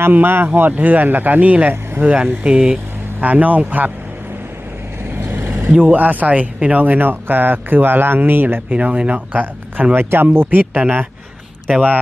นำมาฮอดเฮือนแล้วก็นี่แหละเฮือนที่น้องพักอยู่อาศัยพี่น้องเนาะก็คือว่าล่างนี่แหละพี่น้องเนาะก็คันว่าจำบ่ผิดนะแต่ว่า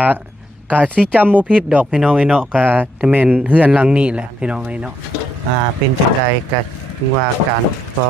ก็สิจำบ่ผิดดอกพี่น้องเนาะก็จะแม่นเฮือนหลังนี้แหละพี่น้องเนาะเป็นจังไดก็ว่ากันก็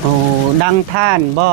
โอ้ดังท่านบ่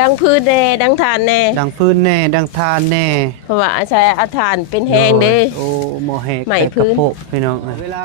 ดังพื้นแน่ดังทานแน่ดังพื้นแน่ดังทานแน่เพราะว่าอาศัยอาทานเป็นแห้งเด้โอ้หมอแหก ไหม้พื้นพี่น้องเวลา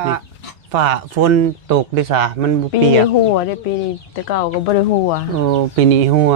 ฝ่าฝนตกดิซะมันบ่ ปี เปีย นี้ ก หัวได้ปีนี้แต่เก่าก็บ่ได้หัว โอ้ปีนี้หัว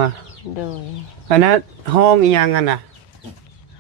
โดยอันนั้นห้องอีหยังกันน่ะ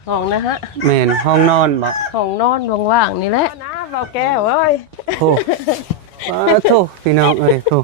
ห้องนะฮะ แม่นห้องนอนบ่ ห้องนอนว่างๆนี่แหละนะเบาแก้วเอ้ย โอ้โธ่พี่น้องเอ้ยโธ่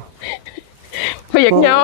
บ่อยากย่อ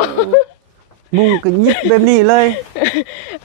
มุ้งก็ยิบแบบนี้เลย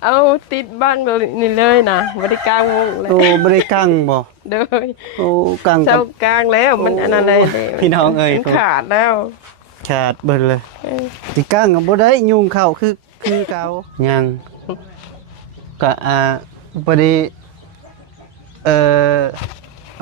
เอาติดบ้างเลยนี่เลยนะบ่ได้กลางวงเลย โอ้บ่ได้กังบ่ โดย โอ้กังกั เจ้าน กลางแล้วมันอันนั้นเลยเด้ พี่น้องเอ้ย มันขาดแล้ว ขาดเบิดเลยสิกังก็บ่ได้ยุงเข้าคือเก่ายังก็บ่ได้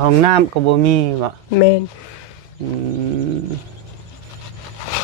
ห้องน้ำก็บ่มีบ่ แม่น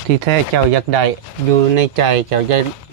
ที่แท้เจ้าอยากได้อยู่ในใจเจ้า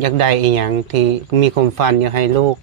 อยากได้อีหยังที่มีความฝันอยากให้ลูก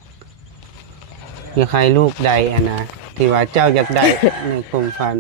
ได้อะนะที่ว่าเจ้าอยากได้ ในความฝัน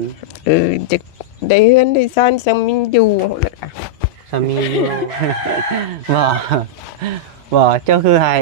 จะได้เฮือนได้ซ่านซังมินอยู่แล้วก็ สามีอยู่ บ่เจ้าคือไห้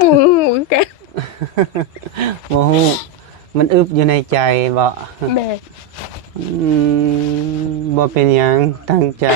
บูกัน บ่ฮู้มันอึบอยู่ในใจบ่ แม่ บ่เป็นหยังตั้งใจ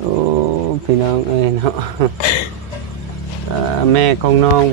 โอ้พี่น้องเอ้ยเนาะ แม่ของน้อง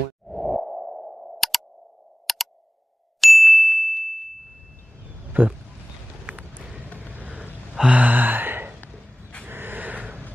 ปึ๊บ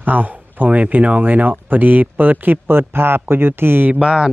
เอาพ่อแม่พี่น้องเอ้ยเนาะพอดีเปิดคลิปเปิดภาพก็อยู่ที่บ้าน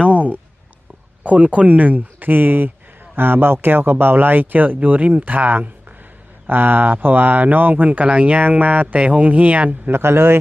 น้องคนหนึ่งที่เบาแก้วกับเบาไล่เจออยู่ริมทางเพราะว่าน้องเพิ่นกำลังย่างมาแต่โรงเรียนแล้วก็เลย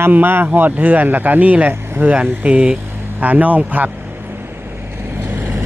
นำมาฮอดเฮือนแล้วก็นี่แหละเฮือนที่น้องพัก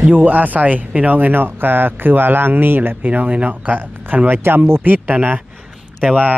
อยู่อาศัยพี่น้องเอ้ยเนาะก็คือว่าล่างนี่แหละพี่น้องเอ้ยเนาะก็คันว่าจำบ่ผิดนะแต่ว่า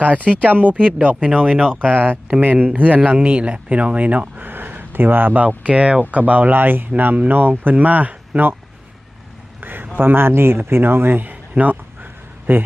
ก็สิจำบ่ผิดดอกพี่น้องเอ้ยเนาะก็จะแม่นเฮือนหลังนี้แหละพี่น้องเอ้ยเนาะที่ว่าเบาแก้วกับเบาไล่นำน้องเพิ่นมาเนาะประมาณนี้แหละพี่น้องเอ้ยเนาะพี่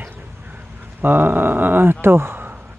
โต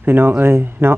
พี่น้องเอ้ยเนาะ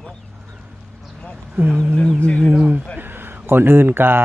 คนอื่นกา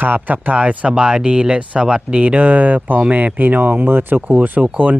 ขาบทักทายสบายดีและสวัสดีเด้อพ่อแม่พี่น้องเมื่อสุขูสุคน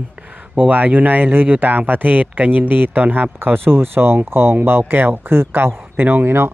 บ่ว่าอยู่ในหรืออยู่ต่างประเทศก็ยินดีต้อนรับเข้าสู่ซองของเบาแก้วคือเก่าพี่น้องเนาะ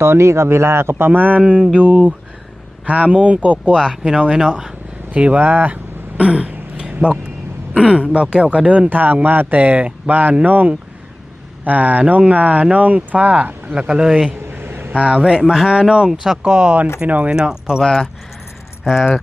ตอนนี้ก็เวลาก็ประมาณอยู่5 โมงกว่าๆพี่น้องเนาะที่ว่า เบาแก้วก็เดินทางมาแต่บ้านน้องน้องฟ้าแล้วก็เลยแวะมาหาน้องสะกอนพี่น้องเนาะเพราะว่า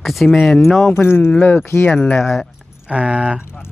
คือสิแม่นน้องเพิ่นเลิกเรียนแล้ว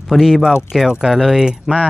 พอดีเบาแก้วก็เลยมา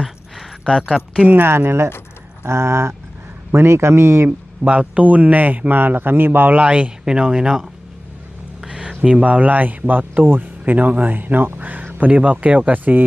กับทีมงานนี่แหละมื้อนี้ก็มีบ่าวตูนแน่มาแล้วก็มีบ่าวไล่พี่น้องเนาะมีบ่าวไล่บ่าวตูนพี่น้องเอ้ยเนาะพอดีบ่าวแก้วก็สิ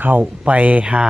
เข้าไปหา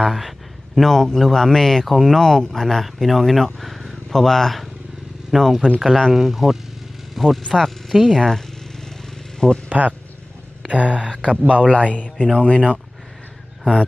น้องหรือว่าแม่ของน้องนะพี่น้องเนาะเพราะว่าน้องเพิ่นกำลังหดฟักที่หดผักกับเบาไหลพี่น้องเนาะ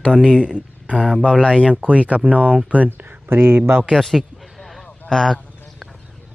ตอนนี้เบาไหลยังคุยกับน้องเพิ่นพอดีเบาแก้วสิ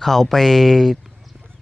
เข้าไป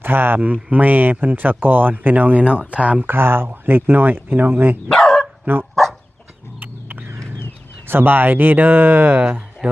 ถามแม่เพิ่นสะกอนพี่น้องเนาะถามข่าวเล็กน้อยพี่น้องเนาะสบายดีเด้อโด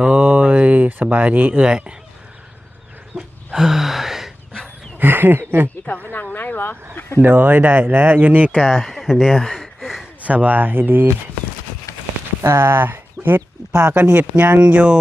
ยสบายดีเอื้อยอีกกับมานั่งไหนบ่ โดยได้แล้วยูนิกาเดี๋ยวสบายดีเฮ็ดพากันเฮ็ดยังอยู่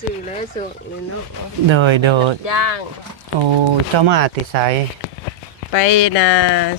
ซื่อเลยสุนี่เนาะโดยย่าง โอ้เจ้ามาติไสไปนะ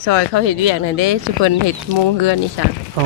ซอยเขาเฮ็ดเวียกน่ะเด้สุเพิ่นเฮ็ดมุงเฮือนอีสาน โอ้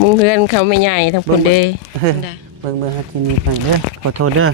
มุงเฮือนเขาไม่ใหญ่ทั้งพุ่นเด้ เบิ่งหาที่นี่ไปเด้อขอโทษเด้อ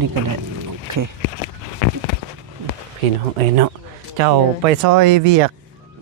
นี่ก็ได้โอเคพี่น้องเอ้ยเนาะเจ้าไปซอยเวียก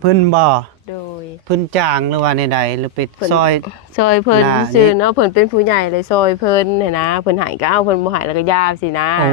เพิ่นบ่ โดย เพิ่นจ้างหรือว่าในใดหรือไปซอย ซอยเพิ่น น่ะ ซื่อเนาะเพิ่นเป็นผู้ใหญ่เลยซอยเพิ่นเนี่ยนะเพิ่นใหายก็เอาเพิ่นบ่ใหายแล้วก็ยาสินะ โอ้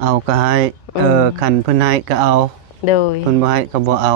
เอาก็ให้คันเพิ่นให้ก็เอา โดย เพิ่นบ่ให้ก็บ่เอา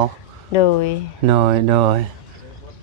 โดย โดย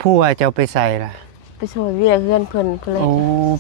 ผู้ว่าเจ้าไปใส่ล่ะ ไปซอยเวียกเพื่อนเพิ่นเพิ่นเลย โอ้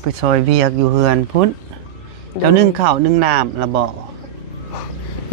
ไปซอยเวียกอยู่เฮือนพุ่นเจ้านึ่งข้าวนึ่งน้ำละบ่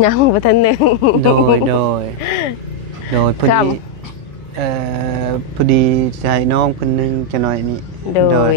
ยังบ่ทันหนึง โดยพอ ครั ดี บ พอดีจะให้น้องเพิ่นนึงจะหน่อยนี่ โดย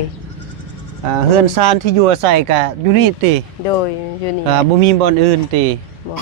เฮือนซานที่อยู่อาศัยก็อยู่นี่ติ โดยอยู่นี่ บ่มีบ่อนอื่นติ บ่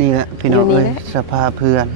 นี่แหละพี่น้อง อยู่นี่ เอ้ย แหละ สภาพเพื่อน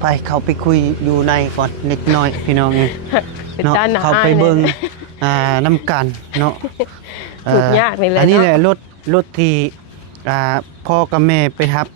ไปเข้าไปคุยอยู่ในก่อนเล็กน้อยพี่น้องเอ้ย เป็น เนาะ ด้านหน้า เข้าไป อ้าย เบิ่ง เลย น้ำกันเนาะ ถูกยากนี่แหละ อันนี้ เนาะ แหละรถที่พ่อกับแม่ไปรับ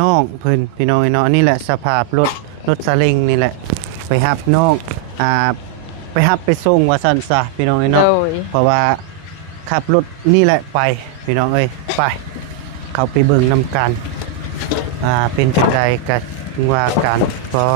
น้องเพิ่นพี่น้องเนาะอันนี้แหละสภาพรถซาเล้งนี่แหละไปรับน้องไปรับไปส่งว่าซั่นซะพี่น้องเนาะ โดย เพราะว่าขับรถนี่แหละไปพี่น้องเอ้ยไปเข้าไปเบิ่งนำกันเป็นจังไดก็ว่ากันก็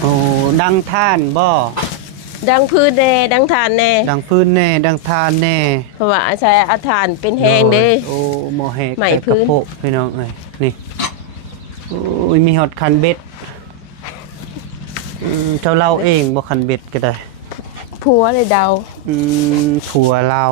โอ้ดังท่านบ่ ดังพื้นแน่ดังทานแน่ ดังฟื้นแน่ดังทานแน่ เพราะว่าอาศัยอาทานเป็นแห้งเด้ โอ้หมอแหก ไหม ใส่ พื้ กระ น โปะพี่น้องเอ้ยนี่โอ้ยมีฮอดคันเบ็ดเจ้าเล่าเองบ่คันเบ็ดก็ได้ ผัวเลยเดา ผัวเรา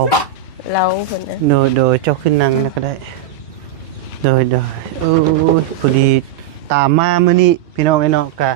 เราเพิ่นน่ะ โดยเจ้าขึ้นนั่งแล้วก็ได้โดยโอ้ยพอดีตามมามื้อนี้พี่น้องไอ้เนาะก็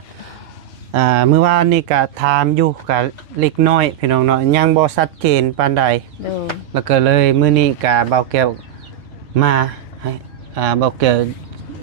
มื้อวานนี่ก็ถามอยู่ก็เล็กน้อยพี่น้องเนาะยังบ่ชัดเจนปานใด โดย แล้วก็เลยมื้อนี้ก็เบาแก้วมาให้เบาแก้ว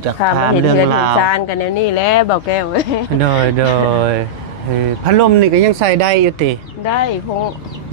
จะ ข้ามา ถาม เห็น เรื่อง เฮือนเห็น ราว จานกันแนวนี้แหล้วเบาแก้วเอ้ย โดยพัดลมนี่ก็ยังใส่ได้อยู่ติ ได้คง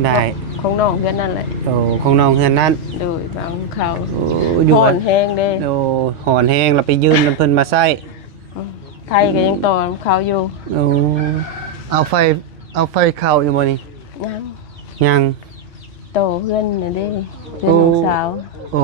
ได้ ของน้องเฮือนนั่นแหละ โอ้ของน้องเฮือนนั้น โดยบางเขา โอ้อยู่ โหนแห้งเด้ โอ้หอนแห้งแล้วไปยืมน้ำเพิ่นมาใส่ ไทยก็ยังต่อเขาอยู่ โอ้เอาไฟเข้าอยู่บ่นี่ ยัง ยัง โตเพื่อนน่ะเด้เพื่อนน้องสาว โอ้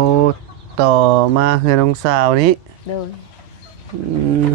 ต่อมาเฮือนน้องสาวนี้ โดย อืม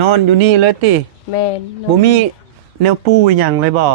นอนอยู่นี่เลยติ แม่น บ่มีแนวปูหยังเลยบ่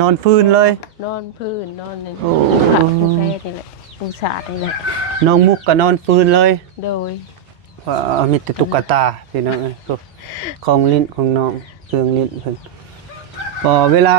นอนฟื้นเลย นอนพื้นนอนใน โอ้ ผักผู้แพทย์นี่แหละผู้สาดนี่แหละ น้องมุกก็นอนฟื้นเลย โดย มีแต่ตุ๊กตาพี่น้องเอ้ยพวกของลิ้นของน้องเครื่องลิ้นเพิ่นพอเวลา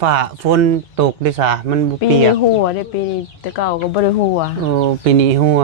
ฝ่าฝนตกดิซะมันบ่ ปี เปีย นี้ ก หัวได้ปีนี้แต่เก่าก็บ่ได้หัว โอ้ปีนี้หัว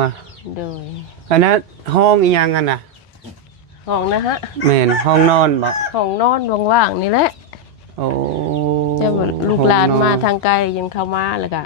โดย อันนั้นห้องอีหยังกันน่ะ ห้องนะฮะ แม่นห้องนอนบ่ ห้องนอนว่างๆนี่แหละ โอ้ จะลูกหลาน ห้อง มาทางไกลยังเข้ามาแล้วก็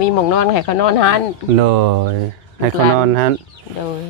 มีหมองนอนให้เขานอนหัน โดยให้เขานอนหั่น โดย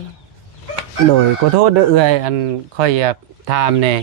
โดยขอโทษเด้อเอื้อยอันค่อยอยากถามแหน่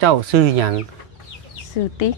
เจ้าชื่อหยัง ซื้อติ๊ก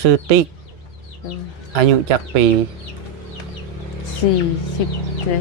ชื่อติ๊ก โดย อายุจักปี 40เลย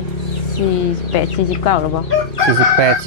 48 49แล้วบ่ 48 49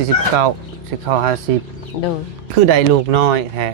สิเข้า50 โดย คือได้ลูกน้อยแท้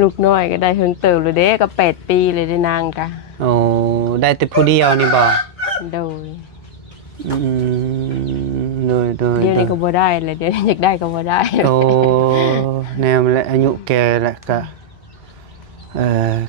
ลูกน้อยก็ได้เฮิงเติบเลยเด้ก็8 ปีเลยได้นางกะ โอ้ได้แต่ผู้เดียวนี่บ่ โดย อืมโดย เดี๋ยวนี้ก็บ่ได้เลยเดี๋ยวนี้อยากได้ก็บ่ได้ โอ้แนวมันแหละอายุแก่แหละก็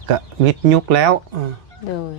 ก็วิทย์ยุคแล้ว โดย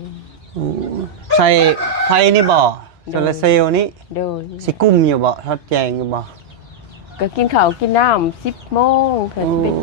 ใส่ไฟนี่บ่โซลาร์เซลล์นี่ โดย สิกุ้มอยู่บ่ทอดแจงอยู่บ่ ก็กินข้าวกินน้ำ10 โมงถึงปิด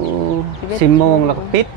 10 โมงแล้วก็ปิด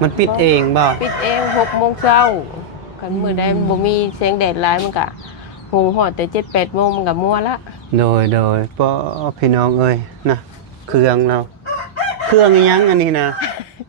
มันปิดเองบ่ ปิดเอง6 โมงเช้ากันมื้อใดมันบ่มีแสงแดดหลายมันก็หุงฮอดแต่7 8 โมงมันก็มัวละ โดยป้อพี่น้องเอ้ยนะเครื่องเราเครื่องอีหยังอันนี้นะ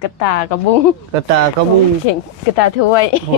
กระตากระบุง กระตากระบุ้ง เข่งกระตาถ้วย โอ้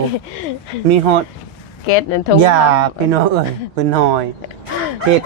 มีฮอด เกตนั่นทุ่ง ยาพี่น้องเอ้ยเพิ่นหอยเฮ็ด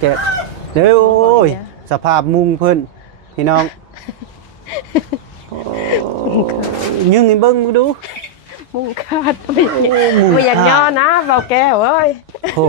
แกะเด้อโอ้ยสภาพมุงเพิ่นพี่น้องโอ้ยึงให้เบิ่งมึงดู มุงคาดไม่อยากย่อนะเบาแก้วเอ้ย โอ้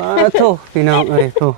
ว้าโธ่พี่น้องเอ้ยโธ่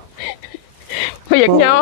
ไม่อยากย่อ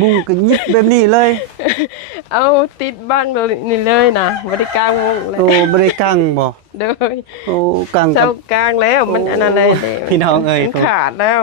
มุงก็ยิบแบบนี้เลย เอาติดบ้างเลยนี่เลยนะบ่ได้กลางวงเลย โอ้บ่ได้กังบ่ เด้อ โอ้กัง เจ้า กับ กลางแล้วมันอันนั้นเลยเด้ พี่น้องเอ้ย มันขาดแล้ว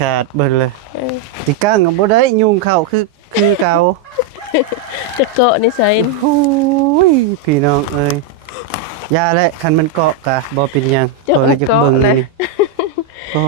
ขาดเบิดเลย เออ สิกังก็บ่ได้ยุงเข้าคือเก่า จะเกาะนิสัย โอ้ยพี่น้องเอ้ยยาและคันมันเกาะกะบ่เป็นหยังตัวเลยจะเบิ่งเลยนี่โอ้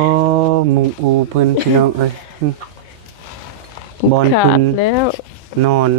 มุงอูเพิ่นพี่น้องเอ้ยบอน ขา เพิ่ ด น แล้ว นอน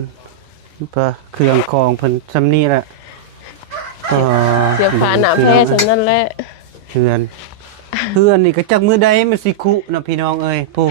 ปะเครื่องของเพิ่นซำนี้แหละก็ เสียผ่าหน้าแพทย์ฉะนั้นแหละ เฮือนนี่ก็จักมื้อใดมันสิคุเนาะพี่น้องเอ้ยผู้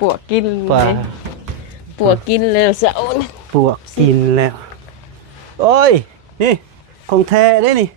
ปวกกิน ป่า เลยปวกกินเลยเสาร์นี่ ปวกกินแล้ว โอ้ย นี่ของแท้ได้นี่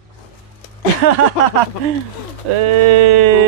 เอ้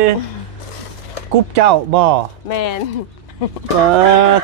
ยกุบเจ้าบ่ แม่น โ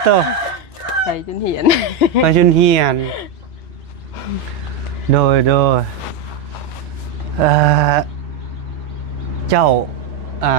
ต ใส่จนเหียน ไปจนเฮียน โดยเอ่อเจ้าอ่า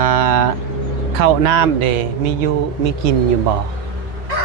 ข้าวน้ำเดมีกินอยู่บ่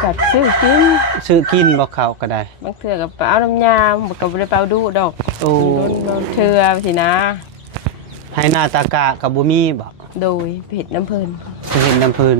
กัดซื้อกิน ซื้อกินบ่ข้าวก็ได้ บางเทื่อกับเปล่าน้ำยาบ่กับบ่ได้เปล่าดูดอก โอ้ โดนเทื่อสินะ ให้หน้าตากะกับบ่มีบ่ โดยเผ็ดน้ำเพิ่น จะเห็นน้ำพื้น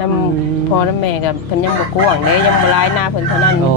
น้ำพอน้ำแม่กับเพิ่นยังบ่กว้างเด้ยังบ่หลายหน้าเพิ่นเท่านั้น โอ้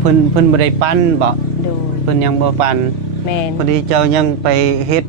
เพิ่นบ่ได้ปั้นบ่ โดย เพิ่นยังบ่ปั้น แม่น พอดีเจ้ายังไปเฮ็ด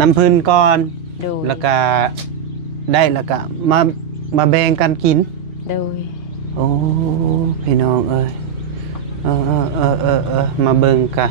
น้ำพื้นก่อน โดย แล้วก็ได้แล้วก็มาแบ่งกันกิน โดย โอ้พี่น้องเอ้ยมาเบิ่งกะ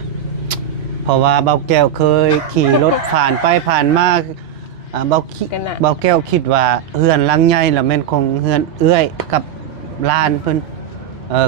เพราะว่าเบาแก้วเคยขี่รถผ่านไปผ่านมาเบาแก้วคิดว่าเฮือนหลังใหญ่แล้วแม่นคงเฮือนเอื้อยกับหลานเพิ่น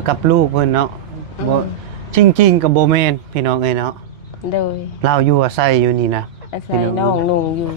กับลูกเพิ่นเนาะบ่จริงๆก็บ่แม่นพี่น้องเอ้ยเนาะ โดย เราอยู่อาศัยอยู่นี่นะ อาศัยน้องนุ่งอยู่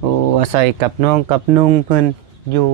โอ้อาศัยกับน้องกับนุ่งเพิ่นอยู่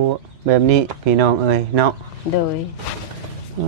แบบนี้พี่น้องเอ้ยเนาะ โดย โอ้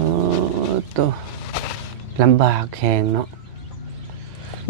ตัวลำบากแข็งเนาะ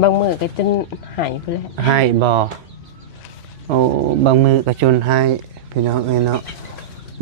บางมื้อก็จนหายไปแล้ว ให้บ่โอ้บางมือก็จนให้พี่น้องเอ้ยเนาะ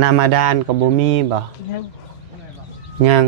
นามาดานก็บ่มีบ่ ยัง ยัง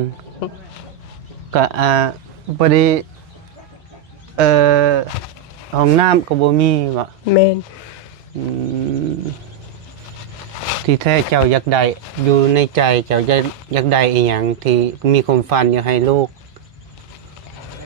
ก็พอดีห้องน้ำก็บ่มีบ่ แม่น อืมที่แท้เจ้าอยากได้อยู่ในใจเจ้าอยากได้อีหยังที่มีความฝันอยากให้ลูก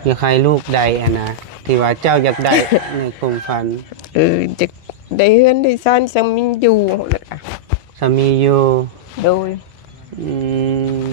อยากให้ลูกได้อะนะที่ว่าเจ้าอยากได้ ในความฝัน จะได้เฮือนได้ซ่านซังมินอยู่นั่นล่ะ สามีอยู่ โดย อื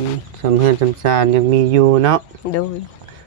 มสำเฮือนสำสารยังมีอยู่เนาะ โดย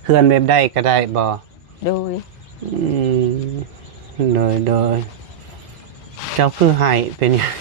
เฮือนแบบได้ก็ได้บ่ โดย อืมโดยเจ้าคือให้เป็นหยัง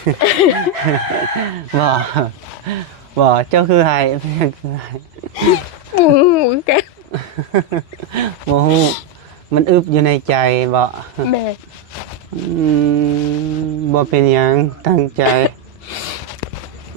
บ่เจ้าคือให้เป็นหยังคือให้ โอ้โหแก โอ้โหมันอึบอยู่ในใจบ่ แม่ บ่เป็นหยังตั้งใจ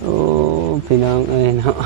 โอ้พี่น้องเอ้ยเนาะ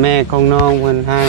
แม่ของน้องเพิ่นให้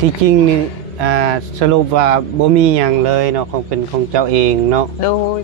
ที่จริงนี่สรุปว่าบ่มีหยังเลยเนาะของเป็นของเจ้าเองเนาะ โดย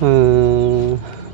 เออ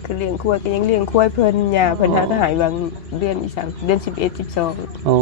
คือเลี้ยงควายก็ยังเลี้ยงควายเพิ่นยาเพิ่นหาก็หายบางเดือนอีสังเดือน11 12 โอ้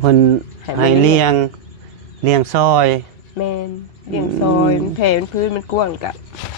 เพิ่น ให้ ให้เลี้ยงซอย แม่นเลี้ยงซอยมันแผ่มันพื้นมันกว้างกะ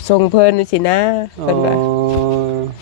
ส่งเพิ่นสินะเพิ่นว่า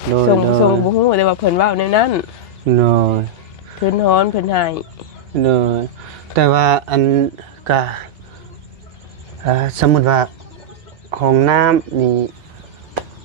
โดย ส่งบ่ฮู้แต่ว่าเพิ่นเว้าในนั้น โดย เพิ่นฮ้อนเพิ่นให้ เลยแต่ว่าอันก็สมมุติว่าห้องน้ำนี่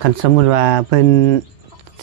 คันสมมุติว่าเพิ่น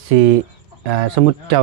สิสมมุติเจ้า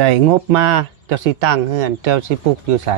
ได้งบมาเจ้าสิตั้งเฮือนเจ้าสิปลูกอยู่ไส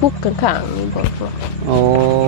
ปุกข้างๆนี่บ่พอ โอ้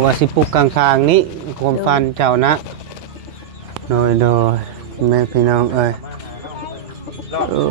ว่าสิปลูกกลางๆนี้ความฝันเจ้านะโดยแม่พี่น้องเอ้ยโอ้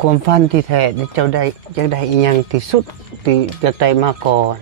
ความฝันที่แท้นี่เจ้าได้อยากได้อีหยังที่สุดที่อยากได้มาก่อน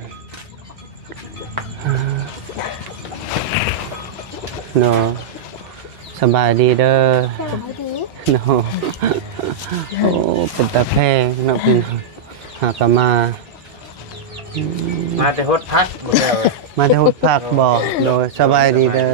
เนาะสบายดีเด้อเนาะโอ้เป็นตาแพงเนาะพี่น้องหากนมา มาแต่ฮดพักหมดแล้ว มาทดผักบ่โดยสบายดีเด้อ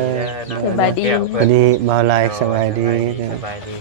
สบายดี สวัสดีบ่าวไลสบายดีเด้อ สบายดี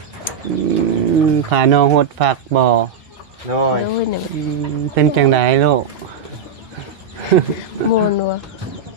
พาน้องหดผักบ่ น้อย โดยเนี่ย เป็นจังไดลูก ม่วนว่ะ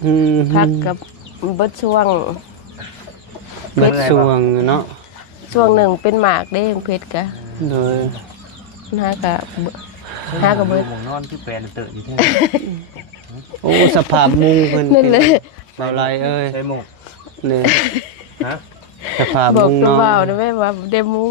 อืม พักกับเบิดช่วง เบิดสวงเนาะ ช่วงหนึ่งเป็นหมากเด้เพชรกะ โดย หากะเบิด หมูนอนที่แปลนเตอะอยู่แท้ โอ้สภาพมุงเพิ่น นั่นแหละ บ่าวไลเอ้ย ใช่หมู นี่ ฮะ สภาพ บอก มุง ตัว เนาะ บ่าวนะแม่ว่าได้มุ้ง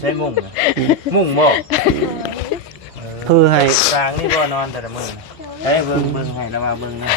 ใช่มุงนะมุงบ่ เพื่อให้ กลางนี่บ่นอนแต่ละมื้อใช้เบิ่งให้แล้วมาเบิ่งนี่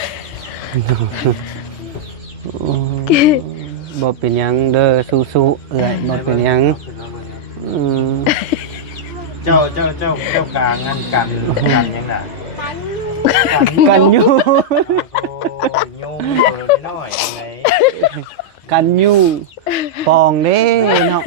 บ่เป็นหยังเด้อสู้ๆเอ้ยบ่เป็นหยังอืม เจ้ากลางงั้นกันยังล่ะ กันอยู่ โอ้ยงน้อยยังไง กันอยู่ปองเด้เนาะ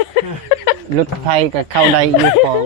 รถไฟก็เข้าได้อยู่ปอง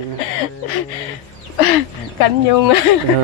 กันยุง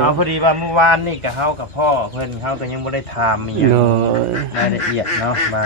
เอาพอดีว่าเมื่อวานนี่กับเฮากับพ่อเพิ่นเฮาก็ยังบ่ได้ถามอีหยัง เด้อ รายละเอียดเนาะมา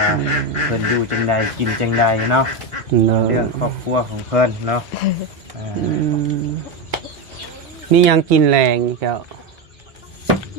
เพิ่นอยู่จังใดกินจังใดเนาะ เด้ เรื่ อ องครอบครัวของเพิ่นเนาะอ่า มีหยังกินแรงเจ้า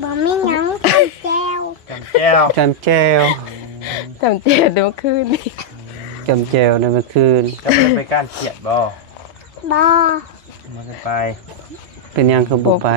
บ่มีหยังทำแจว จำแจ้ว จำแจว จำเจ็ดเดี๋ยวคืนนี่ จำแจวในเมื่อคืน จะไม่ได้ไปก้านเขียดบ่ บ่ ไม่ได้ไป เป็นหยังคือบ่ไป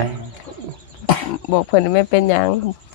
บอกเพิ่นไม่เป็นหยัง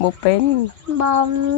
บ่เป็น บ่มี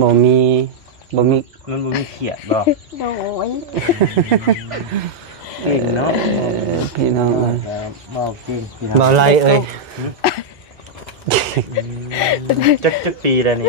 บ่มีบ่มี มันบ่มีเขียดบ่ โดย เก่งเนาะ พี่น้องเอ้ย บ่เก่งพี่น้อง บ่ไรเอ้ย จักปีแล้วนี่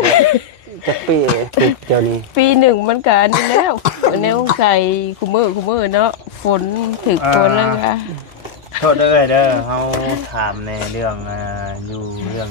จะเปีถูกเจ้านี่ ปีหนึ่งมันก็อันนี้แล้วแนวใส่คุมือเนาะฝนถึกฝนแล้วก็ โทษเด้อเด้อเฮาถามในเรื่องอยู่เรื่อง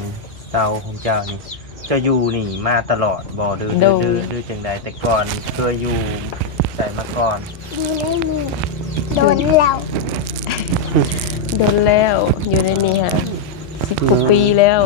เตาของเจ้านี่เจ้าอยู่นี่มาตลอดบ่ดื้อจังใดแต่ก่อนเคยอยู่ใส่มาก่อน อยู่ในนี้โดนแล้ว โดนแล้วอยู่ในนี้ฮะ10 กว่าปีแล้ว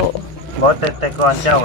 บ่แต่ก่อนเจ้า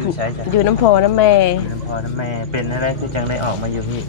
อยู่ไสจ้ะ อยู่น้ำพอน้ำแม่ อยู่น้ำพ่อน้ำแม่เป็นอะไรคือจังได้ออกมาอยู่นี่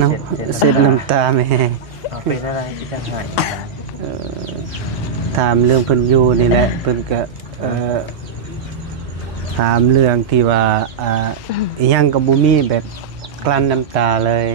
น้ำเสร็จน้ำตาแม่ เอาเป็นอะไรที่จังหาย ถามเรื่องเพิ่นอยู่นี่แหละเพิ่นก็ถามเรื่องที่ว่าอิหยังก็บ่มีแบบกลั้นน้ำตาเลย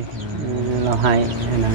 เราให้นะ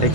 ตะ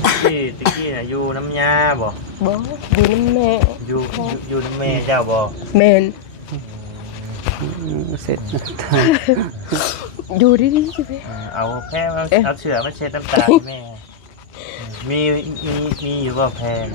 กี้น่ะอยู่น้ำยาบ่ บ่อยู่น้ำแม่ อยู่น้ำแม่เจ้าบ่ แม่น เสร็จน้ำตา อยู่ดีๆใช่ไหม เอาแพ้มาเอาเสือมาเช็ดน้ำตาให้แม่มีอยู่บ่แพง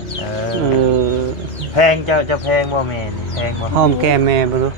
แพงเจ้าแพงบ่แม่นี่แพงบ่ หอมแก้มแม่บ่รู้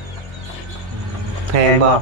แพงบ่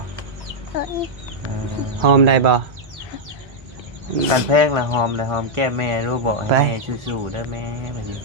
เอ้ย หอมได้บ่ การแพงละหอมแก้แม่รู้บ่ให้ ไป แม่สู้ๆเด้อแม่บัดนี้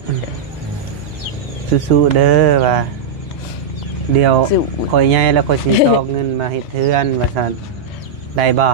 สู้ๆเด้อว่าเดี๋ยว สู่ คอยใหญ่แล้วคอยสิซอกเงินมาเฮ็ดเทือนว่าซั่นได้บ่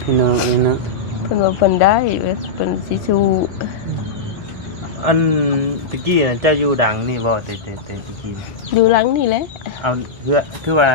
พี่น้องเอ้ยเนาะ เพิ่นว่าเพิ่นได้เว้ยเพิ่นสิสู้ อันตะกี้น่ะเจ้าอยู่ดังนี่บ่แต่ตะกี้ อยู่หลังนี่แหละ เอาเพื่อคือว่า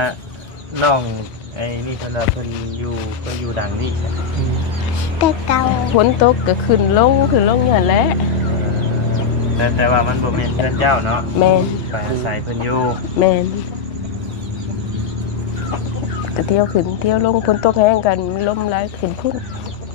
น้องไอ้นี่เพิ่นว่าเพิ่นอยู่ดังนี่ใช่ แต่เก่า ฝนตกก็ขึ้นลงอย่างแหละ แต่ว่ามันบ่แม่นเพื่อนเจ้าเนาะ แม่น ไปอาศัยเพิ่นอยู่ แม่นก็เที่ยวขึ้นเที่ยวลงฝนตกแห้งกันลมหลายขึ้นพุ่น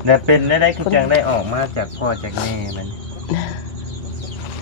แต่เป็นได้คือจังได้ออกมาจากพ่อจากแม่มัน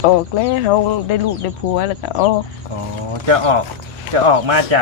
ออกแล้วเฮาได้ลูกได้ผัวแล้วก็ออก อ๋อจะออกมาจ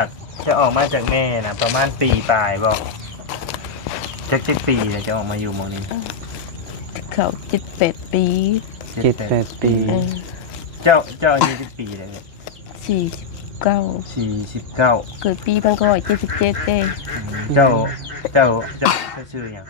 ากแม่นะประมาณปีปลายบอกจักปีเลยจะออกมาอยู่หมองนี้ เขา7-8 ปี 7-8 ปี เออ เจ้าอายุกี่ปีเลยเนี่ย 49 49 เกิดปี1977เด้ เจ้าชื่อหยัง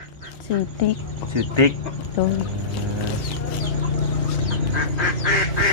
ชื่อติ๊ก ชื่อติ๊ก โดย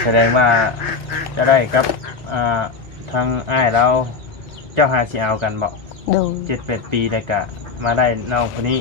แสดงว่าจะได้กับทางอ้ายเราเจ้าหาสิเอากันบอก โดย 7-8 ปีได้กะมาได้น้องคนนี้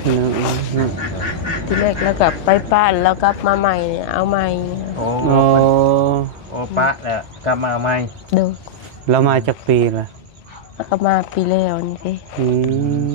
พี่น้องเอ้ยเนาะ ทีแรกแล้วก็ไปป้านแล้วกลับมาใหม่เนี่ยเอาใหม่ โอ้ โอ้ โอ้ปะแล้วกลับมาใหม่ ดู เรามาจากปีละ แล้วก็มาปีแล้วนี่สิ อื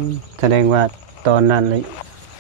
มแสดงว่าตอนนั้นเลย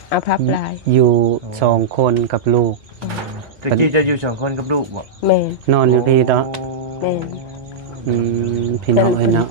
เอาพับลาย อยู่2คนกับลูก ตะกี้จะอยู่2คนกับลูกบ่ แม่น นอนอยู่พี่เนาะ แม่น พี่น้องเอ้ยเนาะ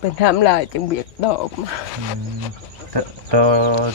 เป็นทำลายจึงเบียกดอกมา อืม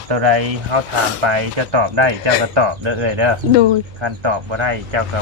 ตัวใดเฮาถามไปจะตอบได้เจ้าก็ตอบเด้อเอ้ยเด้อ ดู คันตอบบ่ได้เจ้าก็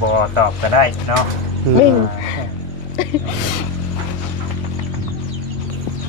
บ่ตอบก็ได้เนาะ ไม่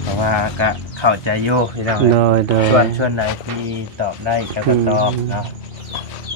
เพราะว่าก็เข้าใจอยู่พี่น้อง โดย ส่วนไหนที่ตอบได้เจ้าก็ตอบเนาะ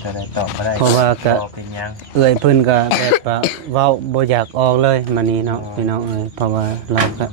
ตัวใดตอบบ่ได้ เพราะว่าก็ ตอบเป็นหยัง เอื้อยเพิ่นก็แบบว่าเว้าบ่อยากออกเลยมานี้เนาะพี่น้องเอ้ยเพราะว่าเราก็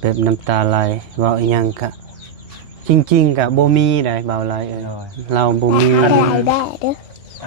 แบบน้ำตาไหลเว้าอีหยังก็จริงๆก็บ่มีได้เบาไหลเอ้ยเราบ่มี ได้ได้เด้อ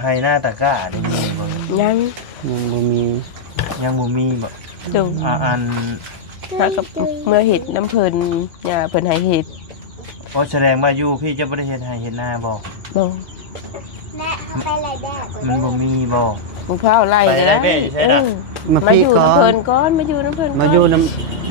ให้หน้าตะกร้านี่มีบ่ ยัง ยังบ่มี ยังบ่มีบ่ ดู อัน ถ้ากับเมื่อเห็ดน้ำเพลินอย่าเพิ่นให้เห็ด เพราะแสดงว่าอยู่พี่จะบ่ได้เฮ็ดให้เฮ็ดหน้าบ่ บ่ แม่เอาไปเลยได้ มันบ่มีบ่ มึงเผาไล่ก็ได้ ไปไล่เบ้ใช่น่ะ มา มา พี่ อยู่ ก่อ น้ำเพลิ น นก่อนมาอยู่น้ำเพลินก่อน มาอยู่น้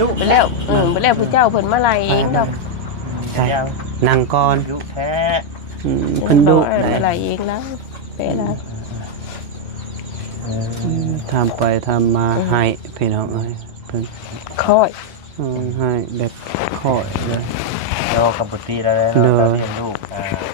ดุ ไปแล้วไปแล้วผู้เจ้าเพิ่นมาไล่เองดอก ใช่ ำนั่งก่อน ดุแท้ เพิ่นดุ ไล่เองแล้วไปแล้ว ทำไปทำมาให้พี่น้องเอ้ยเพิ่น ค่อย ให้แบบขอดเลย เรากับปกติแล้ว เด้ เรา อ เลี้ยงลูก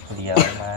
คนเดียวมา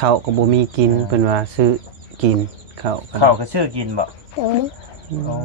ข้าวก็บ่มีกินเพิ่นว่าซื้อกินข้าวกัน เขาก็ชื่อกินบ่ เด้อ โอ้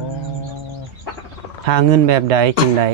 หาเงินแบบใดจังได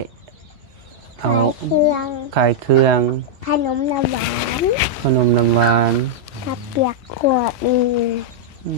เอา ขายเครื่อง ขายเครื่อง ขนมน้ำหวาน ขนมน้ำหวาน ข้าวเปียกขวดนึง อื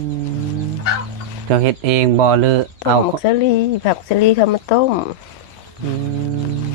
มเจ้าเฮ็ดเองบ่หรือ ต้ เอา มหมกสลีผักสลีเข้ามาต้ม อืม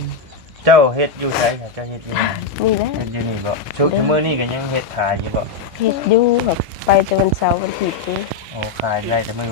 เจ้าเฮ็ดอยู่ไสค่ะเจ้าเฮ็ดอยู่ไหน นี่แหละ เฮ็ดอยู่นี่บ่ชุดมื้อนี้ก็ยังเฮ็ดขายอยู่บ่ เฮ็ดอยู่แบบไปแต่วันเสาร์วันอาทิตย์นี่ โอ้ขายได้แต่มื้อ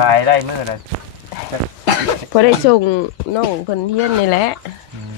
ขายได้มื้อละ พอได้ส่งน้องเพิ่นเฮียนนี่แหละ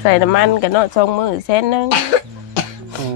ใส่น้ำมันกับเนาะ2มื้อแสนนึง โอ้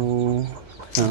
เอา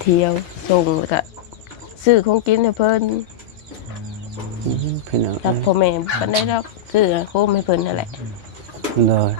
เที่ยวส่งแล้วก็ซื้อของกินให้เพิ่น พี่น้อง รักพ่อแม่ปานใดดอกซื้อโคมให้เพิ่นนั่นแหละ เลย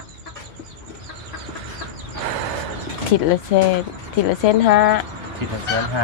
ทิศละแสนทิศละแสนห้า คิดว่าแสนห้า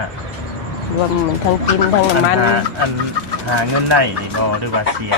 ร วมมันทั้งกินทั้งน้ำมัน อันหาเงินได้นี่บ่หรือว่าเสีย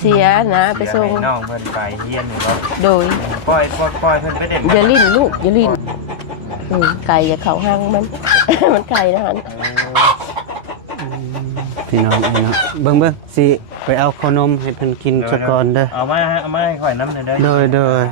เสียนะไปส่ง ให้น้องเพิ่นไปเฮียนนี่บ่ โดย ปล่อยเพิ่นไปเด็ด อย่าลิ้นลูกอย่าลิ้นไก่อย่าเข้าห้างมัน มันไก่นะฮัน พี่น้องเอ้ยเนาะเบิ่งสิไปเอาขนมให้เพิ่นกินซะก่อนเด้อ เอามาให้ข่อยน้ำหน่อยเด้อ โดย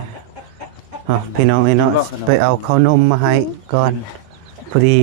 พี่น้องเอ้ยเนาะไปเอาข้าวนมมาให้ก่อนพอดี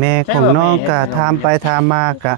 แม่ของน้องก็ถามไปถามมาก็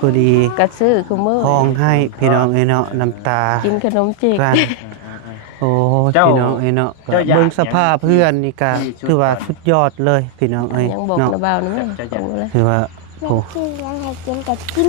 พอดี กระซื้อคือมือ ห้องให้พี่น้องเอ้ยเนาะน้ำตา กินขนมจีบ กลั้นโอ้พี่น้องเอ้ยเนาะก็เบิ่งสภาพเพื่อนนี่ก็ถือว่าสุดยอดเลยพี่น้องเอ้ย ยังบอก เนาะ นะเบานะแม่บอกเลย ถือว่า แม่ โอ้ ชื่อยังให้กินแต่กิน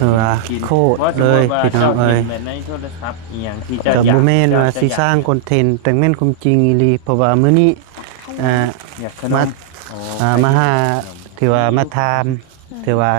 ถือว่าโคตรเลยพี่น้องเอ้ย ในโทรศัพท์อีหยังที่ กับบ่แม่นว่าสิสร้างคอนเทนต์แต่แม่นความจริงอีหลีเพราะว่ามื้อนี้มามาหาถือว่ามาถามถือว่า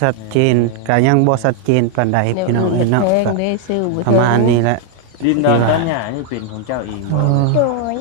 ชัดเจนก็ยังบ่ชัดเจนปานใด เดี๋ยว พี่น้อง อื่ เอ้ย น เนาะ แพง ก็ ได้ซื้อบ่ ประมาณนี้แหละ ดินดอนต้นหญ้านี่เป็นของเจ้าเองบ่ โดย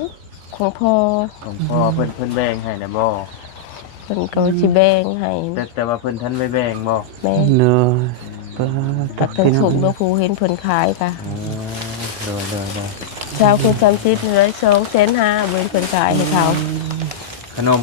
ของพ่อ ของพ่อเพิ่นแบ่งให้นะบ่ เพิ่นก็สิแบ่งให้ แต่ว่าเพิ่นท่านไม่แบ่งบ่ แม่ เนาะเปิ ตั ด กเป็น พี่น้อ สุ ง กบ่ผู้เห็นเพิ่นขายค่ะ โดย ชาวคน30เหลือ2.5แสนเบิ่นเพิ่นขายให้เขา ขนม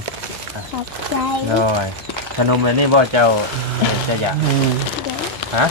ขอบใจ โดยขนมอันนี้บ่เจ้าจะอยาก อืม ฮะ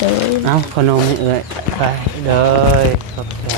เด้อ เอาขนมนี่เอ้ยไปเลยขอบใจ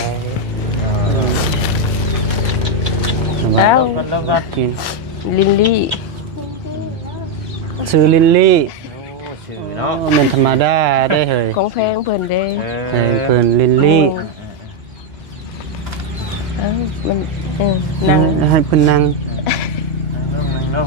เอ้า แล้วก็ กิน ลิลลี่ ซื้อลิลลี่ ชื่อเนาะ โอ้มันธรรมดาได้เฮ้ย ของแพงเพิ่นเด้ ให้เพิ่นลิลลี่ เอ้ามันนั่ง ให้เพิ่นนั่ง เนาะ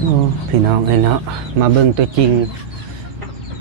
โอ้พี่น้องเอ้ยเนาะมาเบิ่งตัวจริง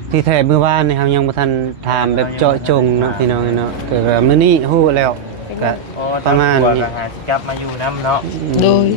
ที่แท้เมื่อวานนี่เฮายังบ่ทันถามแบบเจาะจงเนาะพี่น้องเอ้ยเนาะแต่ว่ามื้อนี้ฮู้แล้ว ไป ก็ โอ้ ประมาณ นี้ นี้ ก็หาสิกลับมาอยู่น้ำเนาะ โดย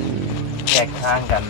แยกทางกัน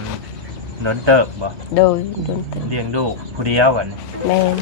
โดนเติบบ่ โดยโดนเติม เลี้ยงลูกผู้เดียวกัน แม่น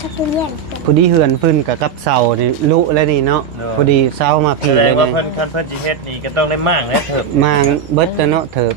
ถ้าไปเรียน ผู้ดีเฮือนเพิ่นกับเสานี่ลุแล้วนี่เนาะผู้ดีเสามา แส พี่ ด เล ง ย ว่า นี่ เพิ่นสิเฮ็ดนี่ก็ต้องได้มากแล้วเถิบ มางเบิดแล้วเนาะเถิบ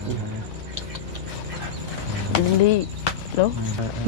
ดีเนาะ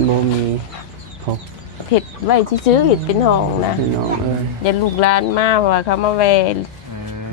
บ่มี เห็ดไว้ซื้อๆเห็ดเป็นห้องนะ พี่น้องเอ้ย อย่าลูกหลานมาเพราะว่าเขามาแวะ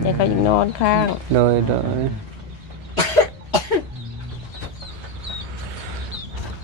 อย่าเขายังนอนข้าง โดย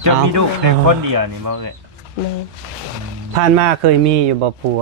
จะมีลูกแต่คนเดียวนี่บ่เอ้ย แม่น ผ่านมาเคยมีอยู่บ่ผั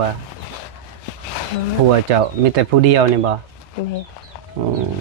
วเจ้ามีแต่ผู้เดียวนี่บ่ แม่น อืม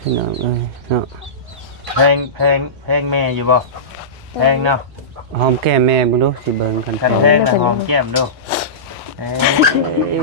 พี่น้องเอ้ยเนาะ แพงแม่อยู่บ่แพงเนาะ หอมแก้มแม่บ่รู้สิเบิ่งกัน คัน พอ แพงนะหอมแก้มดู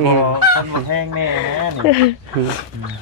บ่คันบ่แพงแม่นะนี่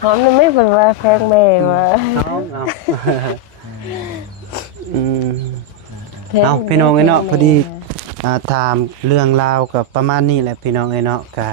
หอมมันไม่เป็นว่าแพงแม่ว่า เอาอืม แพง เอาพี่น้องเอ้ยเนาะพอดี ถามเรื่องราวกับประมาณนี้แหละพี่น้องเอ้ยเนาะก็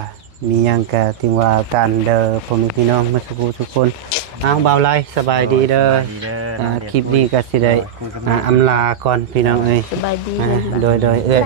มีหยังก็ถึงว่าการเด้อพ่อแม่พี่น้องมาทุกคนเอาบ่าวไล่สบายดีเด้อ ดีเด้อ คลิปนี้ก็สิได้อำลาก่อนพี่น้องเอ้ย สบายดี โดยเอ้ย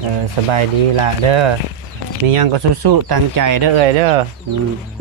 ไป สบายดีล่ะเด้อมีหยังก็สู้ๆตั้งใจเด้อเอ้ยเด้อ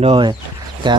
โดยก็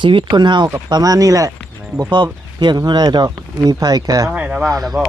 ชีวิตคนเฮากับประมาณนี้แหละบ่พอเพียงเท่าใดดอกมีไผก็ เอาให้นะบ่าวนะบ่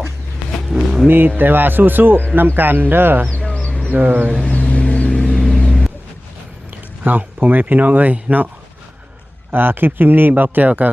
มีแต่ว่าสู้ๆนำกันเด้อเด้อเอาพ่อแม่พี่น้องเอ้ยเนาะคลิปนี้เบาแก้วก็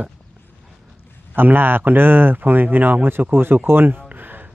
อำลาก่อนเด้อพ่อแม่พี่น้องมื้อสุขคน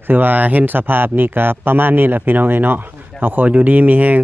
ถือว่าเห็นสภาพนี้ก็ประมาณนี้แหละพี่น้องเอ้ยเนาะเอาขออยู่ดีมีแฮง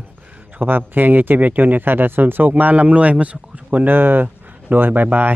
สุขภาพแข็งอย่าเจ็บอย่าจนอย่าขาดแต่ส่วนโชคมาร่ำรวยมาสุขทุกคนเด้อโดยบ๊ายบาย